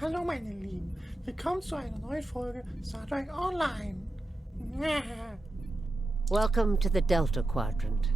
Hallo meine Lieben, willkommen zu einer neuen Folge Star Trek Online. Welcome to the Delta Quadrant.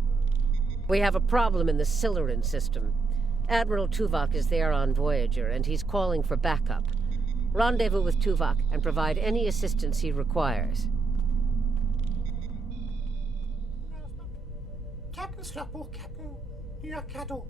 We have a problem in the Siluran system. Admiral Tuvok is there on Voyager, and he's calling for backup. Rendezvous with Tuvok and provide any assistance he requires. Captain's Logbuch, Captain Yakato.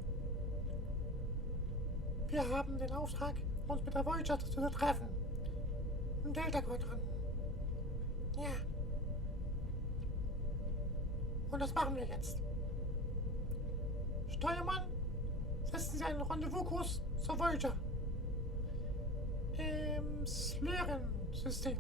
Wir haben den Auftrag, uns mit der Voyager zu treffen. Im Delta-Quadrant. Ja. Und das machen wir jetzt. Steuermann, setzen Sie einen Rendezvous-Kurs zur Voyager. Im Siluran-System.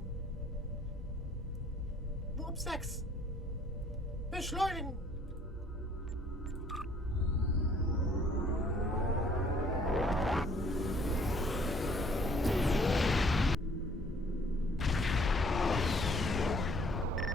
Warp 6. Beschleunigen.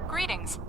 Greetings.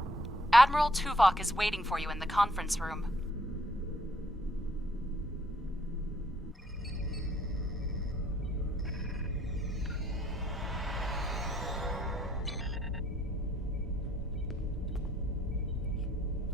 Admiral Tuvok is waiting for you in the conference room.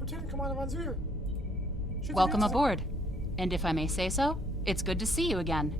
Lieutenant Commander Van Zyl. Welcome aboard. And if I may say so, it's good to see you again.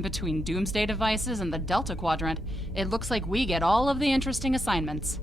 Between doomsday devices and the Delta Quadrant, it looks like we get all of the interesting assignments.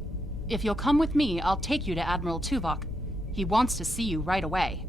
If you'll come with me, I'll take you to Admiral Tuvok. He wants to see you right away.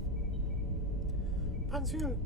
Van Zyl,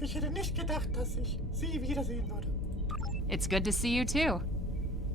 ich hätte nicht gedacht, dass ich Sie wiedersehen würde. It's good to see you too.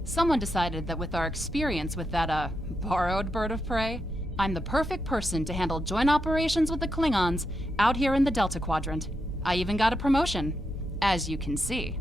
Someone decided that with our experience with that, borrowed bird of prey, I'm the perfect person to handle joint operations with the Klingons out here in the Delta Quadrant. I even got a promotion, as you can see.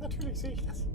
Natürlich sehe ich das.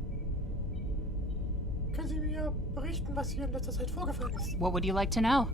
Können Sie mir berichten, was hier in letzter Zeit vorgefallen ist? What would you like to know?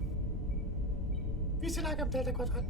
Wie ist die Lage am Delta-Quadrant?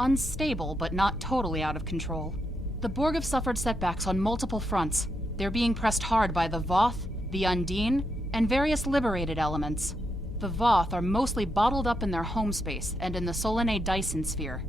Unstable, but not totally out of control. The Borg have suffered setbacks on multiple fronts. They're being pressed hard by the Voth, the Undine, and various liberated elements. The Voth are mostly bottled up in their home space and in the Solanae Dyson sphere.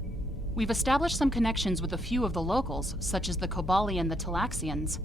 We've established some connections with a few of the locals, such as the Kobali and the Talaxians.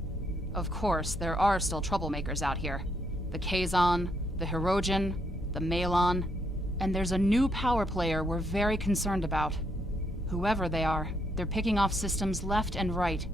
Of course, there are still troublemakers out here. The Kazon, the Hirogen, the Malon, and there's a new power player we're very concerned about. Whoever they are, they're picking off systems left and right.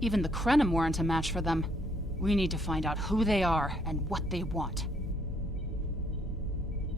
Even the Krenim weren't a match for them. We need to find out who they are and what they want.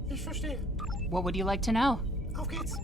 Ich verstehe. What would you like to know? Auf geht's.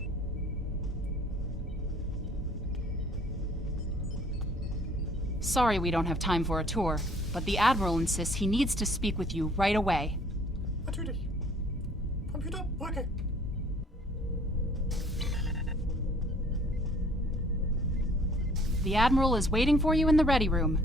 Sorry we don't have time for a tour, but the Admiral insists he needs to speak with you right away. Natürlich. Computer, Brücke. The Admiral is waiting for you in the ready room.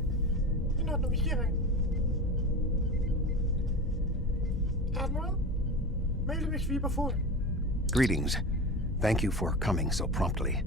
In Ordnung, ich gehe rein. Admiral, melde mich wie befohlen. Greetings. Thank you for coming so promptly.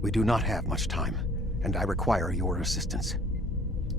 We do not have much time, and I require your assistance.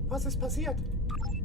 Was ist passiert?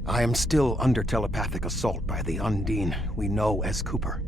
I am still under telepathic assault by the Undine we know as Cooper.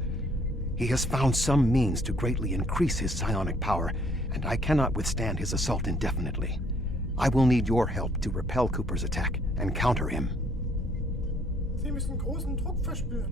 He has found some means to greatly increase his psionic power, and I cannot withstand his assault indefinitely. I will need your help to repel Cooper's attack and counter him. Sie müssen großen Druck verspüren.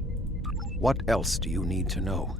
What else do you need to know?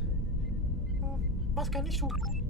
Was kann ich tun?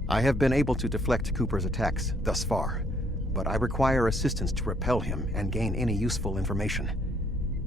I have been able to deflect Cooper's attacks thus far, but I require assistance to repel him and gain any useful information.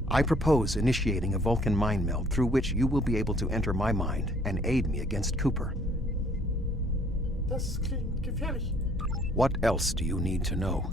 I propose initiating a Vulcan mind meld through which you will be able to enter my mind and aid me against Cooper. Das klingt gefährlich. What else do you need to know?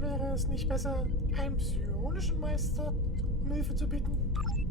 Wäre es nicht besser, einen psionischen Meister um Hilfe zu bitten?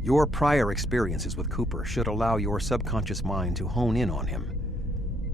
Your prior experiences with Cooper should allow your subconscious mind to hone in on him.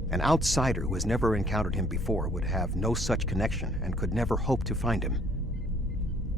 An outsider who has never encountered him before would have no such connection and could never hope to find him.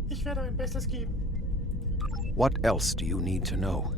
Ich werde mein Bestes geben. What else do you need to know?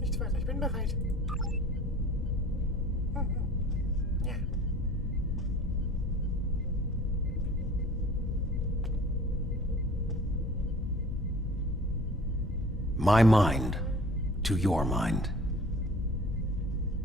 Nichts weiter, ich bin bereit. Ja. My mind to your mind.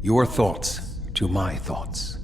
Your thoughts to my thoughts.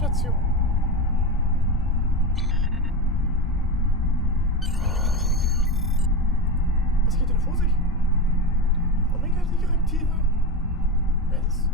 Krankenstation. Was geht denn vor sich? Omega-Direktive. S.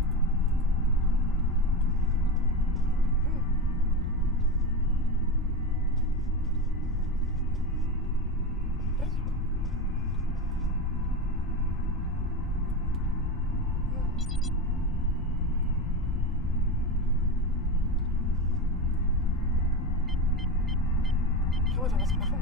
Kann man da was machen?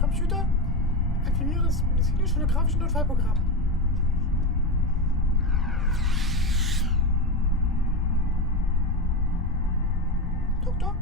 Computer, aktiviere das medizinisch-holographische Notfallprogramm. Doktor?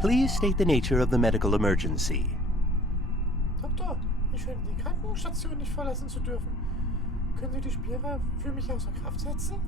Please state the nature of the medical emergency. Doktor, ich scheine die Krankenstation nicht verlassen zu dürfen. Können Sie die Sperre für mich außer Kraft setzen?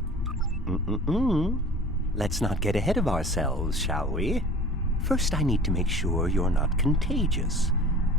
Let's not get ahead of ourselves, shall we? First, I need to make sure you're not contagious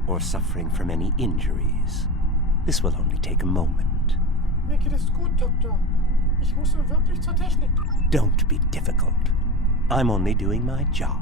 or suffering from any injuries. This will only take a moment. Mir geht es gut, Doktor. Ich muss nun wirklich zur Technik. Don't be difficult. I'm only doing my job.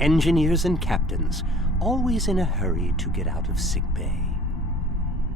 Engineers and captains, always in a hurry to get out of sickbay.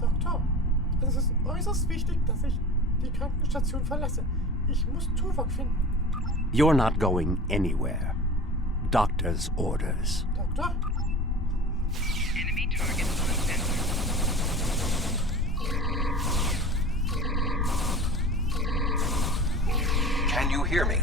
Doktor, es ist äußerst wichtig, dass ich die Krankenstation verlasse. Ich muss Tuvok finden. You're not going anywhere. Doctor's orders. Doktor? Enemy target on sensor. Can you hear me?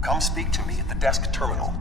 Come speak to me at the desk terminal.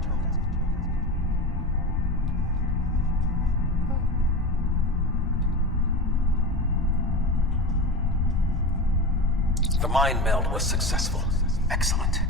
The mind meld was successful. Excellent.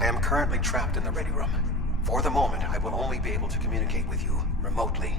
I am currently trapped in the ready room. For the moment, I will only be able to communicate with you remotely.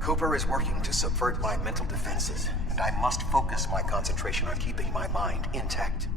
Cooper is working to subvert my mental defenses, and I must focus my concentration on keeping my mind intact.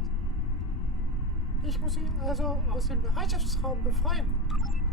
Ich muss ihn also aus dem Bereitschaftsraum befreien.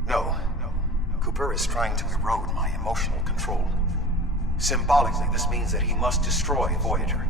No. Cooper is trying to erode my emotional control. Symbolically, this means that he must destroy Voyager.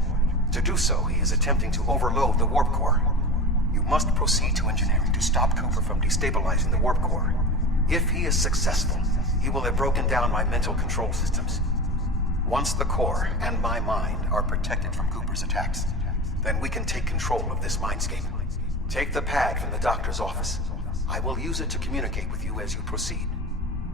To do so, he is attempting to overload the warp core. You must proceed to engineering to stop Cooper from destabilizing the warp core. If he is successful, he will have broken down my mental control systems. Once the core and my mind are protected from Cooper's attacks, then we can take control of this mindscape. Take the pad from the doctor's office. I will use it to communicate with you as you proceed.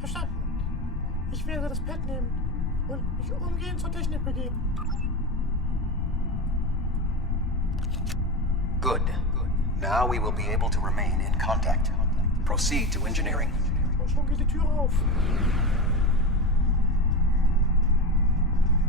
Verstanden. Ich werde das Pad nehmen und mich umgehend zur Technik begeben. Good. Now we will be able to remain in contact. Proceed to engineering. Und schon geht die Tür auf.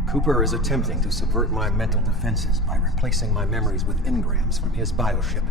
Cooper is attempting to subvert my mental defenses by replacing my memories with engrams from his bioship.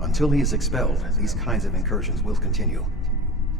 Until he is expelled, these kinds of incursions will continue.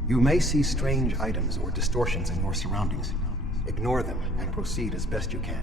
You may see strange items or distortions in your surroundings. Ignore them and proceed as best you can.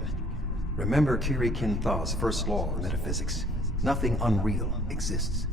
Remember Kiri Kintha's first law of metaphysics. Nothing unreal exists.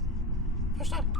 Verstanden.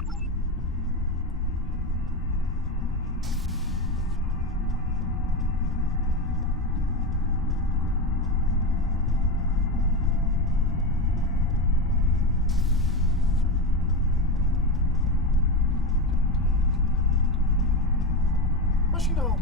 Maschinenraum.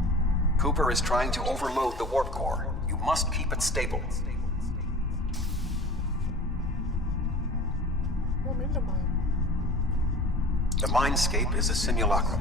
Cooper is trying to overload the warp core. You must keep it stable. Moment mal. The mindscape is a simulacrum.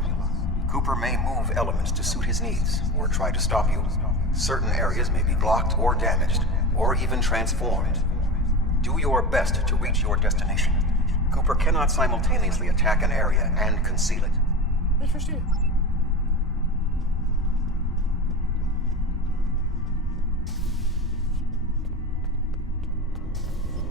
Cooper may move elements to suit his needs, or try to stop you. Certain areas may be blocked or damaged, or even transformed. Do your best to reach your destination. Cooper cannot simultaneously attack an area and conceal it. Ich verstehe.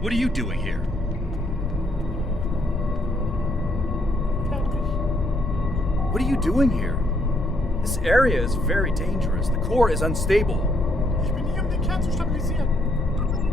What are you doing here? Fertig. What are you doing here? This area is very dangerous. The core is unstable. Ich bin hier, den Kern zu stabilisieren.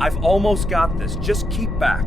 I've almost got this. Just keep back.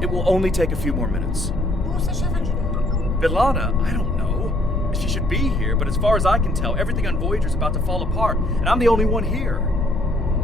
It will only take a few more minutes. Wo ist der Chefingenieur? B'Elanna, I don't know. She should be here, but as far as I can tell, everything on Voyager's about to fall apart, and I'm the only one here.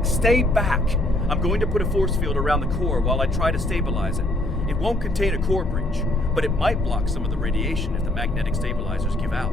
Stay back. I'm going to put a force field around the core while I try to stabilize it. It won't contain a core breach, but it might block some of the radiation if the magnetic stabilizers give out.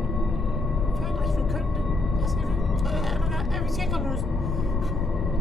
Friedrich, wir können das effizienter lösen,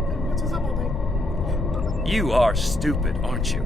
wenn wir zusammenarbeiten. You are stupid, aren't you?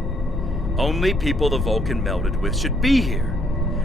Only people the Vulcan melded with should be here.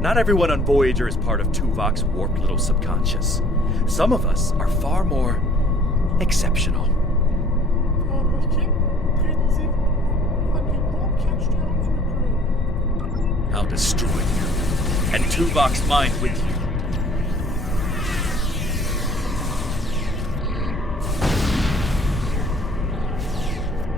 Not everyone on Voyager is part of Tuvok's warped little subconscious. Some of us are far more exceptional. Friedrich Kim, treten Sie von den Warp-Kernstörungen zurück. I'll destroy you, and Tuvok's mind with you.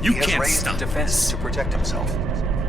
You He has can't raised stop defenses this. to protect himself.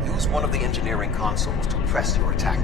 Use one of the engineering consoles to press your attack.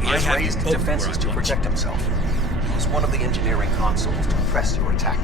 He has have you raised both defenses where I to want protect himself. Use one of the engineering consoles to press your attack.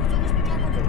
Versuch es mit der Konsole.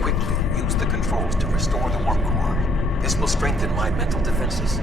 Quickly use the controls to restore the warp core. This will strengthen my mental defenses.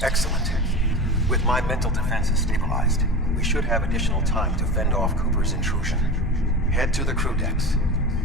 Excellent. With my mental defenses stabilized, we should have additional time to fend off Cooper's intrusion. Head to the crew decks.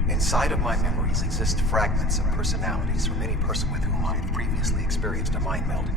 Inside of my memories exist fragments of personalities from any person with whom I have previously experienced a mind meld.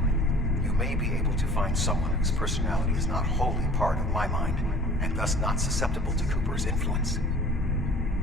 You may be able to find someone whose personality is not wholly part of my mind, and thus not susceptible to Cooper's influence.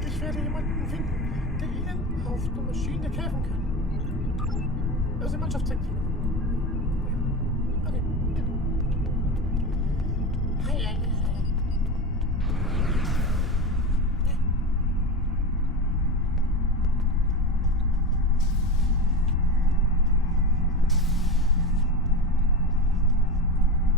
Ich werde jemanden finden, der Ihnen auf der Maschine helfen kann. Das ist die Mannschaftssektion. Okay. Ei, ei, ei.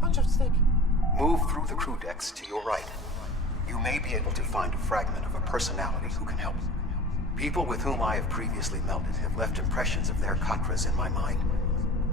Mannschaftsdeck. Move through the crew decks to your right. You may be able to find a fragment of a personality who can help. People with whom I have previously melded have left impressions of their Katras in my mind.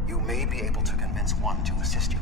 You may be able to convince one to assist you.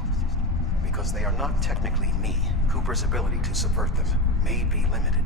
Because they are not technically me, Cooper's ability to subvert them may be limited.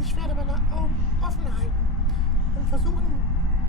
Ich werde meine Augen offen halten und versuchen,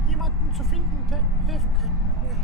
jemanden zu finden, der helfen kann. Ja.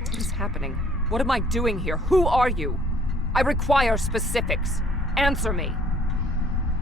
What is happening? What am I doing here? Who are you? I require specifics. Answer me.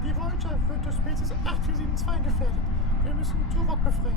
Die Voyager wird durch Spezies 8472 gefährdet. Wir müssen Tuvok befreien.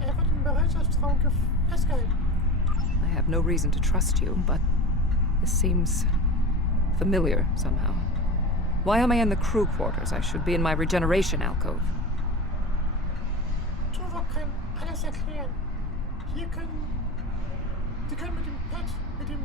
Er wird im Bereitschaftsraum festgehalten. I have no reason to trust you, but this seems familiar somehow. Why am I in the crew quarters? I should be in my regeneration alcove. Tuvok kann alles erklären. Sie können mit dem Pad, mit dem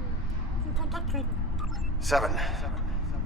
in Kontakt treten. 7.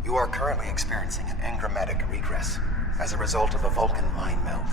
You are currently experiencing an engrammatic regress as a result of a Vulcan mind meld.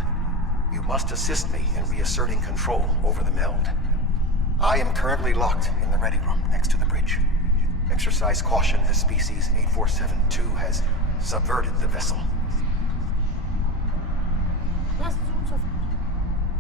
You must assist me in reasserting control over the meld. I am currently locked in the ready room next to the bridge. Exercise caution as species 8472 has subverted the vessel. Lassen Sie uns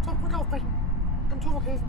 zur Brücke aufbrechen und Tuvok helfen.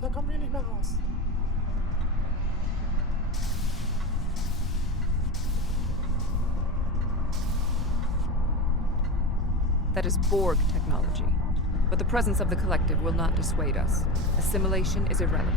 Da kommen wir nicht mehr raus. That is Borg technology. But the presence of the collective will not dissuade us. Assimilation is irrelevant.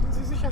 Sind Sie sicher?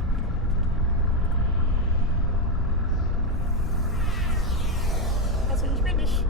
Also ich bin nicht.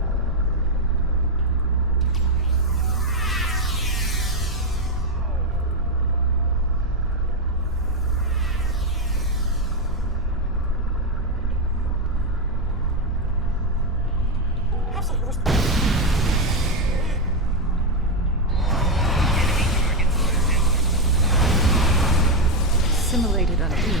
liberated Undine.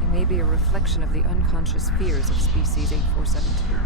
They may be a reflection of the unconscious fears of species 8472.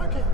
Okay.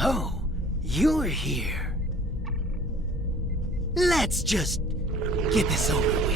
Oh, you're here. Let's just get this over with.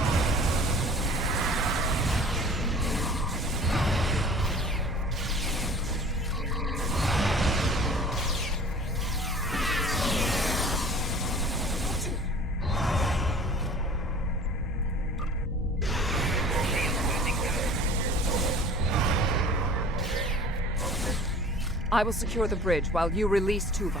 I will secure the bridge while you release Tuvok.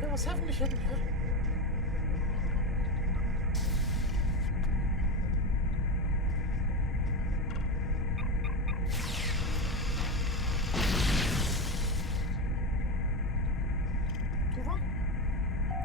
Ja, was haben wir denn hier? Tuvok?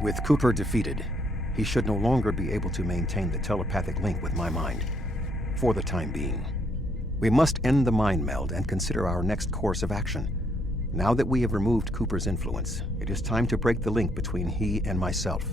With Cooper defeated, he should no longer be able to maintain the telepathic link with my mind. For the time being. We must end the mind meld and consider our next course of action. Now that we have removed Cooper's influence, it is time to break the link between he and myself.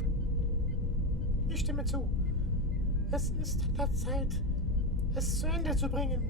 Ich stimme zu. Es ist an der Zeit, es zu Ende zu bringen.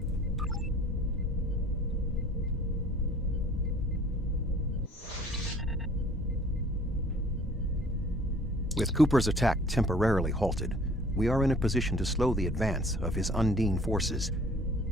With Cooper's attack temporarily halted, we are in a position to slow the advance of his Undine forces.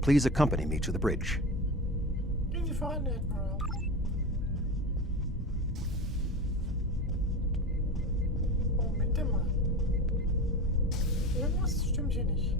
Please accompany me to the bridge. Gehen Sie voran, Admiral. Moment mal. Irgendwas stimmt hier nicht.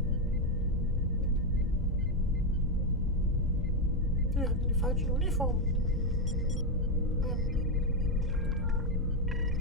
Die haben die falschen Uniformen.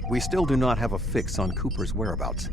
We still do not have a fix on Cooper's whereabouts.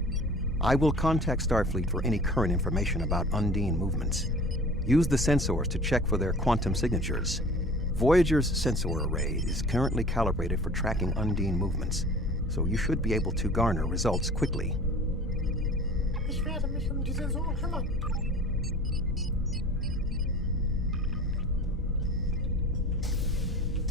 I will contact Starfleet for any current information about Undine movements. Use the sensors to check for their quantum signatures. Voyager's sensor array is currently calibrated for tracking Undine movements, so you should be able to garner results quickly. Ich werde mich die Sensoren kümmern.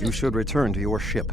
You should return to your ship.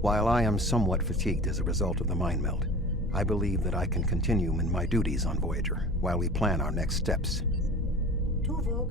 While I am somewhat fatigued as a result of the mind meld, I believe that I can continue in my duties on Voyager while we plan our next steps. Tuvok,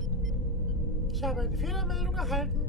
ich habe eine Fehlermeldung erhalten.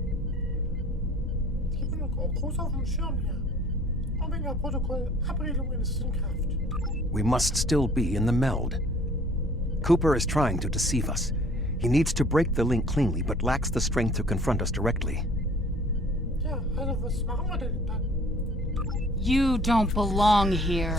Ich bin noch groß auf dem Schirm hier. Omega-Protokoll, Abriegelungen ist in Kraft. We must still be in the meld. Cooper is trying to deceive us. He needs to break the link cleanly, but lacks the strength to confront us directly. Ja, also was machen wir denn dann? You don't belong here.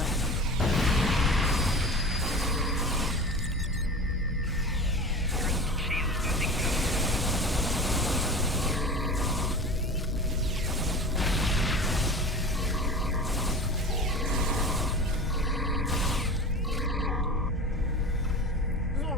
So.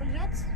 Und jetzt?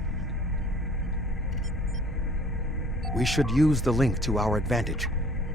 We should use the link to our advantage.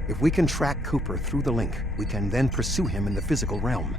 If we can track Cooper through the link, we can then pursue him in the physical realm.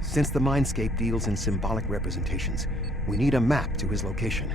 Since the Mindscape deals in symbolic representations, we need a map to his location.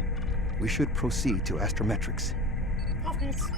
We should proceed to astrometrics. Auf geht's.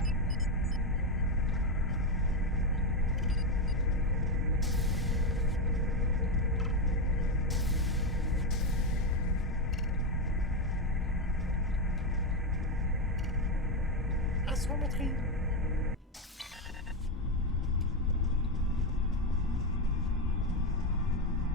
Astrometrie.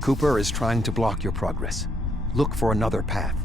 Cooper is trying to block your progress. Look for another path.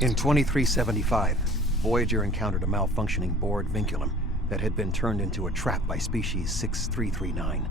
In 2375, Voyager encountered a malfunctioning board vinculum that had been turned into a trap by species 6339.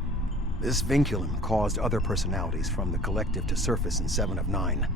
This vinculum caused other personalities from the collective to surface in 7 of 9.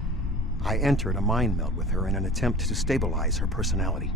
I entered a mind meld with her in an attempt to stabilize her personality.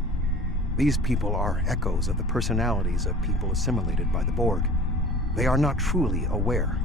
These people are echoes of the personalities of people assimilated by the Borg. They are not truly aware,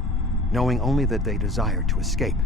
knowing only that they desire to escape.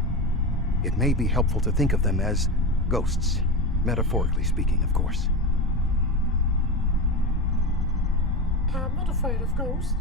It may be helpful to think of them as ghosts. Metaphorically speaking, of course. I'm not afraid of ghosts.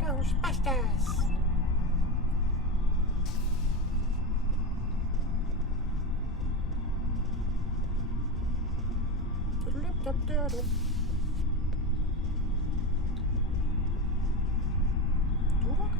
Ghostbusters. Doodle-dum-dum-dum. Tuvok?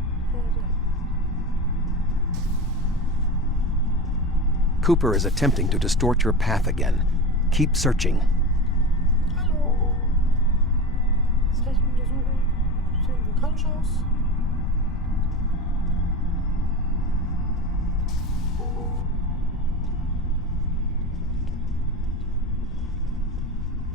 Cooper is attempting to distort your path again. Keep searching. Hallo. Zeichenuntersuchung. Sehen vulkanisch aus.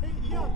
Hey, ihr.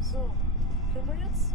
So, können wir jetzt?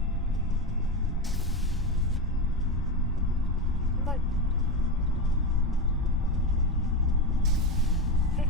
Nein. Hey.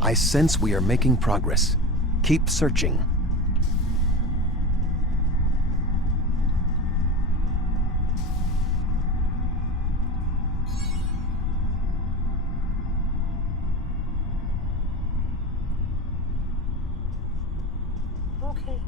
I sense we are making progress. Keep searching. Okay.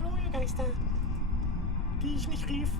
Hallo, ihr Geister. Die ich nicht rief.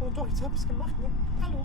Oh doch, jetzt hab ich's gemacht, ne? Hallo.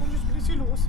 Und jetzt bin ich sie los.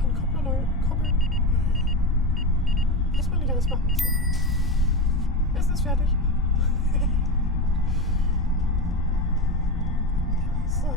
Ein Koppler neu koppeln. Was man nicht alles machen muss. Es ist fertig. So.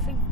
finden.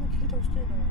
Mitgliederstellung.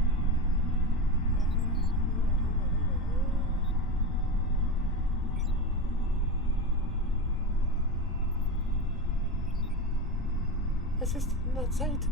Es ist an der Zeit,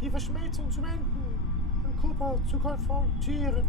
die Verschmelzung zu beenden und Cooper zu konfrontieren.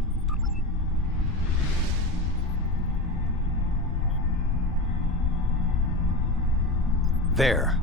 There.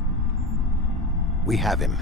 We have him.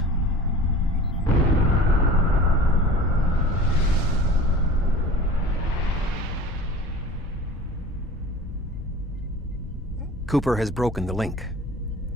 Cooper has broken the link.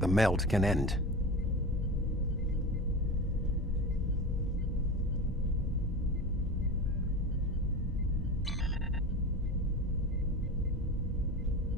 The meld can end.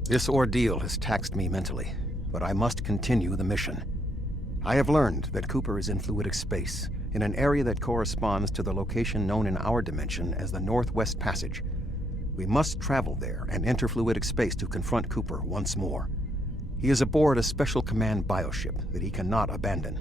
This ordeal has taxed me mentally, but I must continue the mission. I have learned that Cooper is in fluidic space, in an area that corresponds to the location known in our dimension as the Northwest Passage. We must travel there and enter fluidic space to confront Cooper once more. He is aboard a special command bioship that he cannot abandon.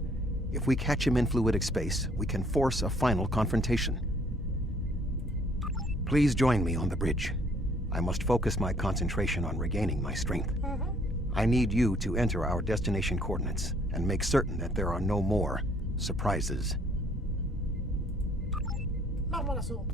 If we catch him in fluidic space, we can force a final confrontation. Please join me on the bridge. I must focus my concentration on regaining my strength. I need you to enter our destination coordinates and make certain that there are no more surprises. Machen wir das so.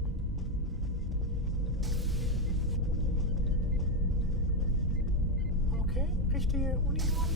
Okay, richtige Uniform.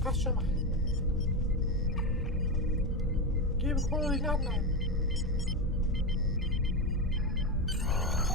Passt schon mal. Gebe Koordinaten ein.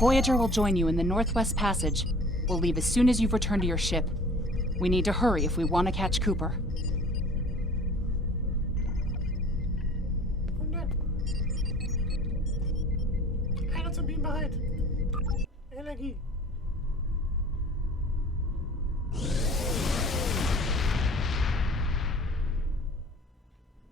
Voyager will join you in the Northwest Passage. We'll leave as soon as you've returned to your ship. We need to hurry if we want to catch Cooper. Und dann. Einer zum Beam bereit. Energie.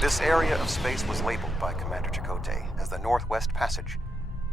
This area of space was labeled by Commander Chakotay as the Northwest Passage.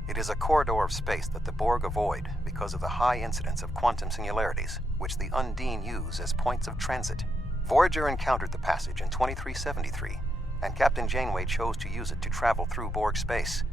It is a corridor of space that the Borg avoid because of the high incidence of quantum singularities, which the Undine use as points of transit. Voyager encountered the passage in 2373, and Captain Janeway chose to use it to travel through Borg space.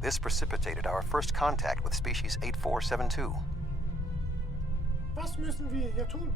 This precipitated our first contact with species 8472. Was müssen wir hier tun?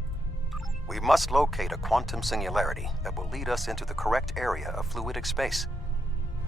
We must locate a quantum singularity that will lead us into the correct area of fluidic space.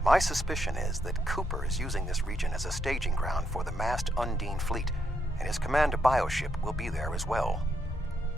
My suspicion is that Cooper is using this region as a staging ground for the massed Undine fleet, and his command bioship will be there as well.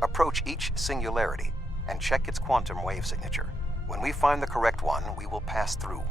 Approach each singularity and check its quantum wave signature. When we find the correct one, we will pass through.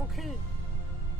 Okay.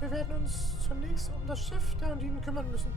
Wir werden uns zunächst um das Schiff der Undinen kümmern müssen.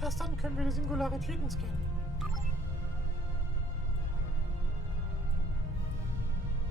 Erst dann können wir die Singularitäten scannen.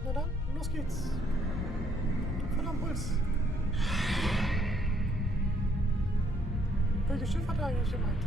Na dann, los geht's. Voll am Puls. Welches Schiff hat er eigentlich gemeint?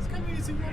Scannen wir die Signale.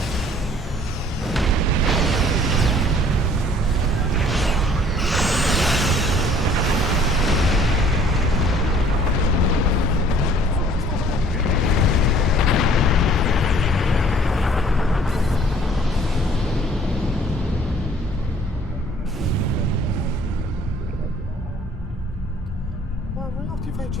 wohl auch die falsche.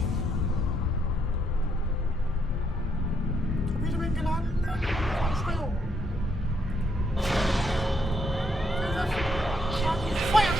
Torpedo werden geladen. Steuerung. Feuer!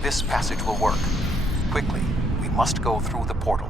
This passage will work. Quickly, we must go through the portal.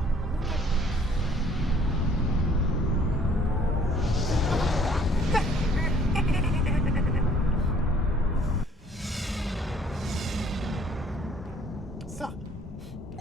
So,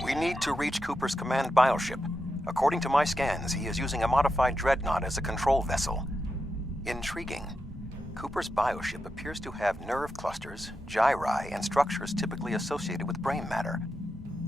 We need to reach Cooper's command bioship. According to my scans, he is using a modified dreadnought as a control vessel. Intriguing. Cooper's bioship appears to have nerve clusters, gyri, and structures typically associated with brain matter.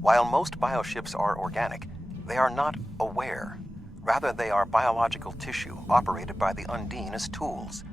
While most bioships are organic, they are not aware. Rather, they are biological tissue operated by the Undine as tools.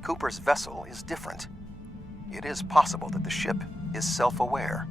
Cooper's vessel is different. It is possible that the ship is self-aware.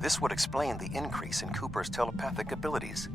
This would explain the increase in Cooper's telepathic abilities.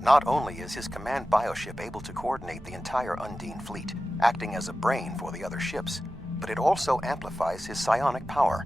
Not only is his command bioship able to coordinate the entire Undine fleet, acting as a brain for the other ships, but it also amplifies his psionic power.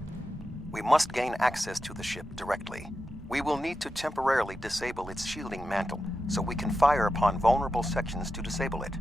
We must gain access to the ship directly. We will need to temporarily disable its shielding mantle, so we can fire upon vulnerable sections to disable it.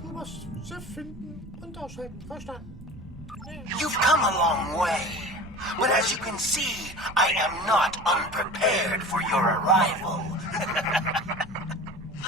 Kubers Schiff finden und ausschalten. Verstanden. You've come a long way. But as you can see, I am not unprepared for your arrival.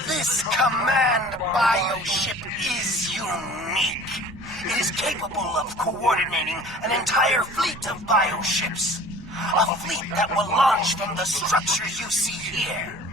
This command bioship is unique. It is capable of coordinating an entire fleet of bioships. A fleet that will launch from the structures you see here.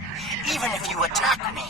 Even if you attack me,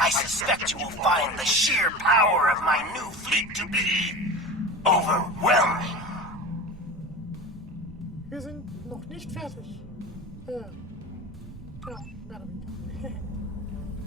I suspect you will find the sheer power of my new fleet to be overwhelming. Wir sind noch nicht fertig. Ja, mehr oder weniger.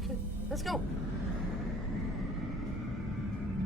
Okay, let's go.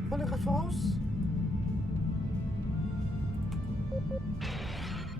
Volle Kraft voraus.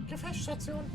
Gefechtsstation.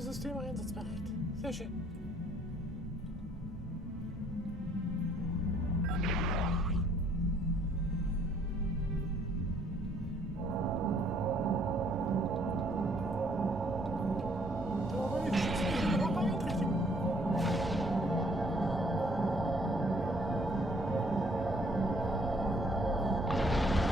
Systeme einsatzbereit. Sehr schön.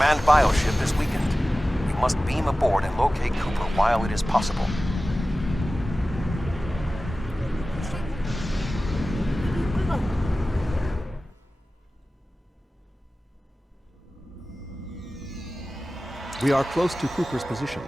command bioship is weakened. We must beam aboard and locate Cooper while it is possible. Verstanden? Wir biegen rüber. We are close to Cooper's position,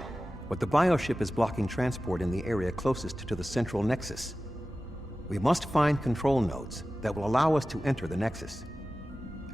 but the bioship is blocking transport in the area closest to the central nexus. We must find control nodes that will allow us to enter the nexus.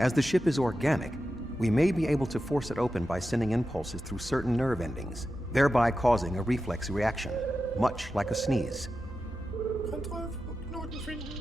As the ship is organic, we may be able to force it open by sending impulses through certain nerve endings, thereby causing a reflex reaction, much like a sneeze. Kontrollknoten finden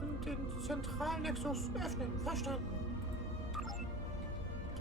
und den Zentralnexus öffnen. Verstanden.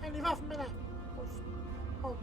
An die Waffen, Männer. Auf.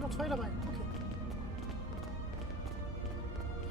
Noch zwei dabei. Okay.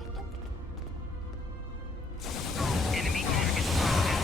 Achtung. Enemy target on center.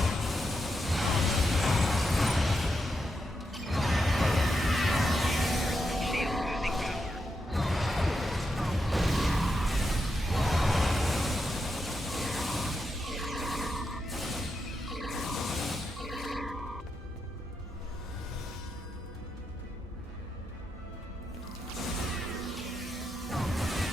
Shield losing power.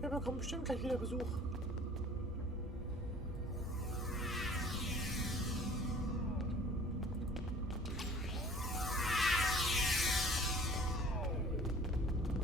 Wir bekommen bestimmt gleich wieder Besuch.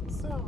So.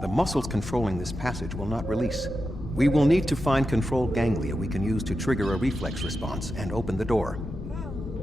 The muscles controlling this passage will not release. We will need to find control ganglia we can use to trigger a reflex response and open the door.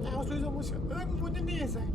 Der Auslöser muss ja irgendwo in der Nähe sein.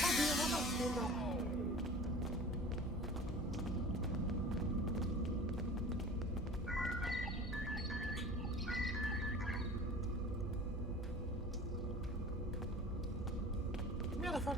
Probieren wir das mal. Mehr davon.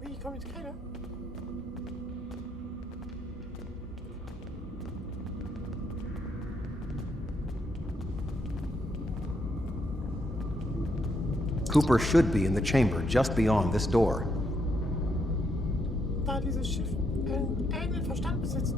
Wie, kommt jetzt keiner? Cooper should be in the chamber just beyond this door. Da dieses Schiff einen eigenen Verstand besitzt,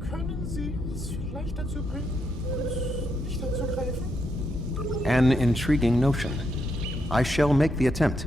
können Sie es vielleicht dazu bringen, uns nicht anzugreifen? An intriguing notion. I shall make the attempt.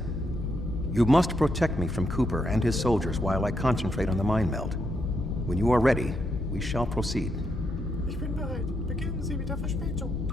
You must protect me from Cooper and his soldiers while I concentrate on the mind meld. When you are ready, we shall proceed. Ich bin bereit. Beginnen Sie mit der Verspätung.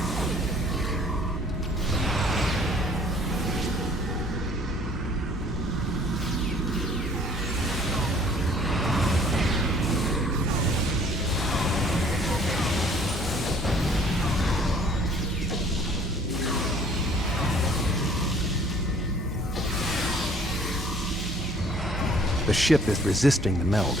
The ship is resisting the meld.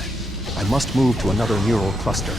I must move to another neural cluster.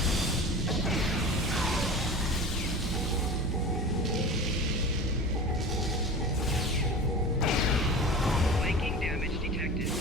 Flanking damage detected.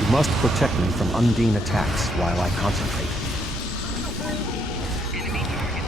You must protect me from Undine attacks while I concentrate. Enemy target.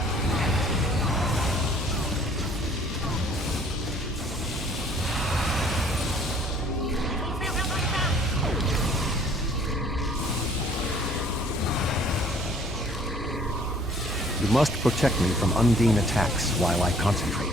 You must protect me from Undine attacks while I concentrate.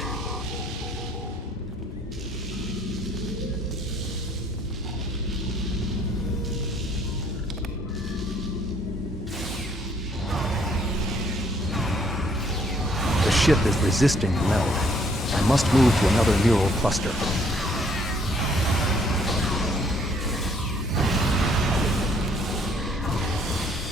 The ship is resisting the meld. I must move to another neural cluster.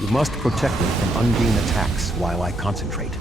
You must protect me from Undine attacks while I concentrate.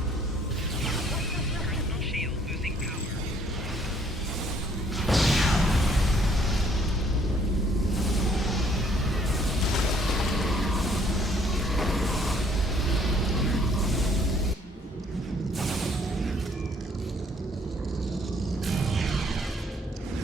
Shield losing power.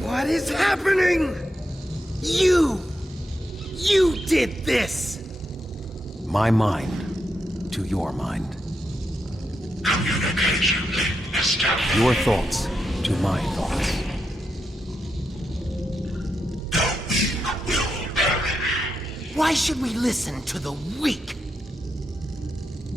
What is happening? You did this! My mind to your mind. Communication established. Your thoughts to my thoughts. The weak will perish. Why should we listen to the weak?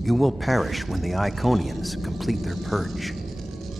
You will perish when the Iconians complete their purge.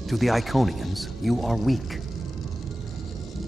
To the Iconians, you are weak.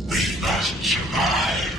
We must survive.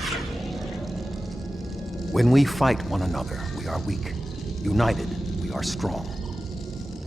When we fight one another, we are weak. United, we are strong.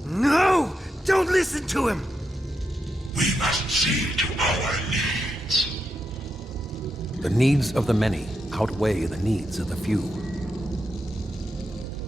No! Don't listen to him! We must see to our needs. The needs of the many outweigh the needs of the few.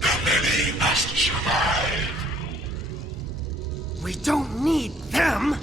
The many must survive. We don't need them!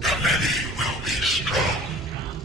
The many will be strong.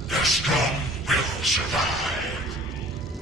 The strong will survive.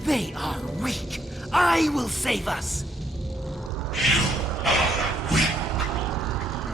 They are weak. I will save us. You are weak.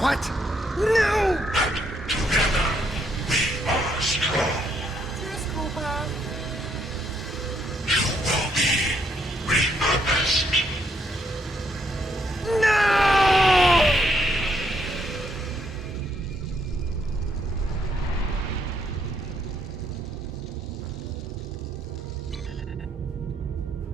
What? No! But together, we are strong. You will be repurposed. No!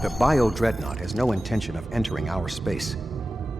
The Bio-Dreadnought has no intention of entering our space.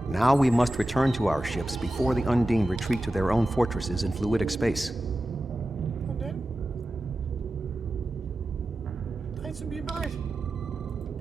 Now we must return to our ships before the Undine retreat to their own fortresses in fluidic space. Und dann? 13 Bereich.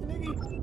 Energie.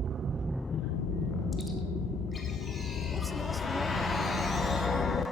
Upsi, was verloren?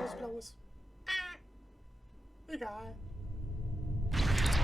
Was Blaues. Egal.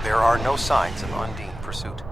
There are no signs of Undine pursuit.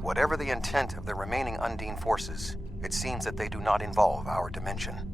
Whatever the intent of the remaining Undine forces, it seems that they do not involve our dimension.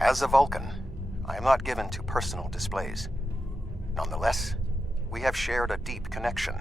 As a Vulcan, I am not given to personal displays. Nonetheless, we have shared a deep connection.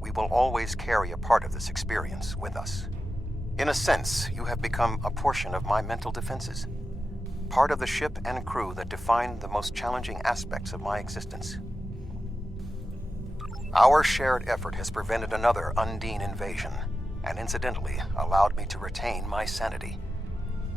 We will always carry a part of this experience with us. In a sense, you have become a portion of my mental defenses. Part of the ship and crew that define the most challenging aspects of my existence. Our shared effort has prevented another Undine invasion, and incidentally allowed me to retain my sanity.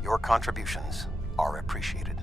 Your contributions are appreciated.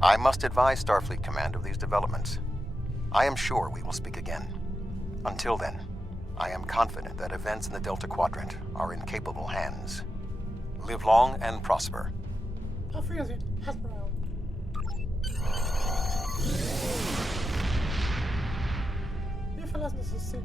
I must advise Starfleet Command of these developments. I am sure we will speak again. Until then, I am confident that events in the Delta Quadrant are in capable hands. Live long and prosper. Auf Wiedersehen. Hasbro. Wir verlassen das System.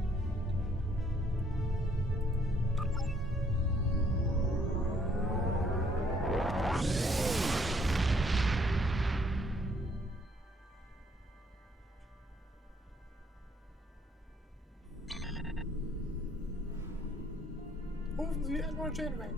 Rufen Sie Admiral Janeway.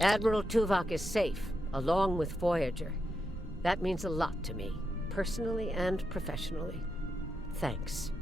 Admiral Tuvok is safe, along with Voyager. That means a lot to me, personally and professionally. Thanks.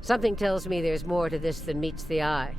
Something tells me there's more to this than meets the eye.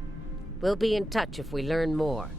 We'll be in touch if we learn more.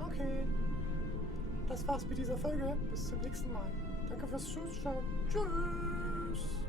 Okay. Das war's mit dieser Folge. Bis zum nächsten Mal. Danke fürs Zuschauen. Tschüss.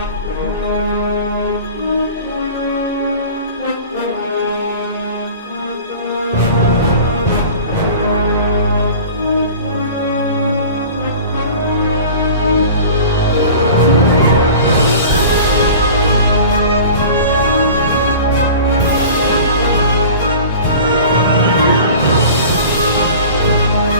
Thank you.